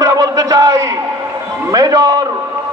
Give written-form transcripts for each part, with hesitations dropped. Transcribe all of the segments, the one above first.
আমরা বলতে চাই, মেজর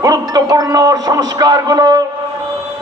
গুরুত্বপূর্ণ সংস্কারগুলো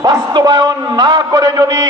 বাস্তবায়ন না করে যদি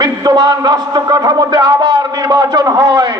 বিদ্যমান রাষ্ট্র কাঠামোতে আবার নির্বাচন হয়,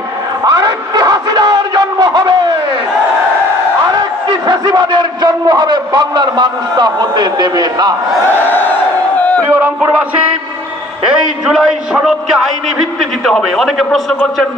আরেকটি হাসিনার জন্ম হবে, আরেকটি ফ্যাসিবাদের জন্ম হবে। বাংলার মানুষ তা হতে দেবে না। প্রিয় রংপুরবাসী, এই জুলাই সনদকে আইনি ভিত্তি দিতে হবে। অনেকে প্রশ্ন করছেন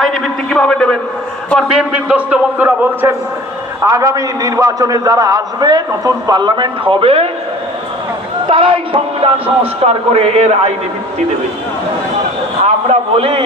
আইনি ভিত্তি কিভাবে দেবেন। আর বিএনপির দোস্ত বন্ধুরা বলছেন আগামী নির্বাচনে যারা আসবে, নতুন পার্লামেন্ট হবে, তারাই সংবিধান সংস্কার করে এর আইনি ভিত্তি দেবে। আমরা বলি,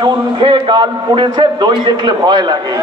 চুন খেয়ে গাল পুড়েছে, দই দেখলে ভয় লাগে।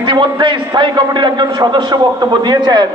ইতিমধ্যে স্থায়ী কমিটির একজন সদস্য বক্তব্য দিয়েছেন,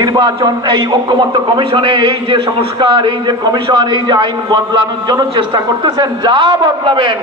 নির্বাচন এই ঐক্যমত্য কমিশনে এই যে সংস্কার, এই যে কমিশন, এই যে আইন বদলানোর জন্য চেষ্টা করতেছেন, যা বদলাবেন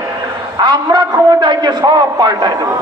আমরা ক্ষমতায় গিয়ে সব পাল্টায় দেবো,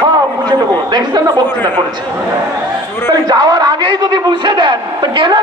সব বুঝে দেবো। দেখছেন না বক্তৃতা করেছে। যাওয়ার আগেই যদি বুঝে দেন তো গেলে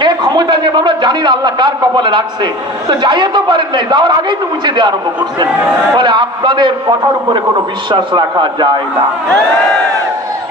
কে ক্ষমতা নেবে আমরা জানি না, আল্লাহ কার কপালে রাখছে। তো যাইয়ে তো পারেন নাই, যাওয়ার আগেই তো বুঝে দেওয়া আরম্ভ করছেন। ফলে আপনাদের কথার উপরে কোনো বিশ্বাস রাখা যায় না।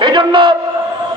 এই জন্য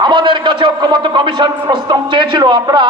আমাদের কাছে ঐক্যমত্য কমিশন প্রস্তাব চেয়েছিল আপনারা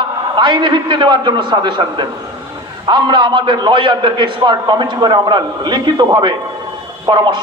আইনি ভিত্তি দেওয়ার জন্য সাজেশন দেন। আমরা আমাদের লয়ারদেরকে এক্সপার্ট কমিটি করে আমরা লিখিতভাবে পরামর্শ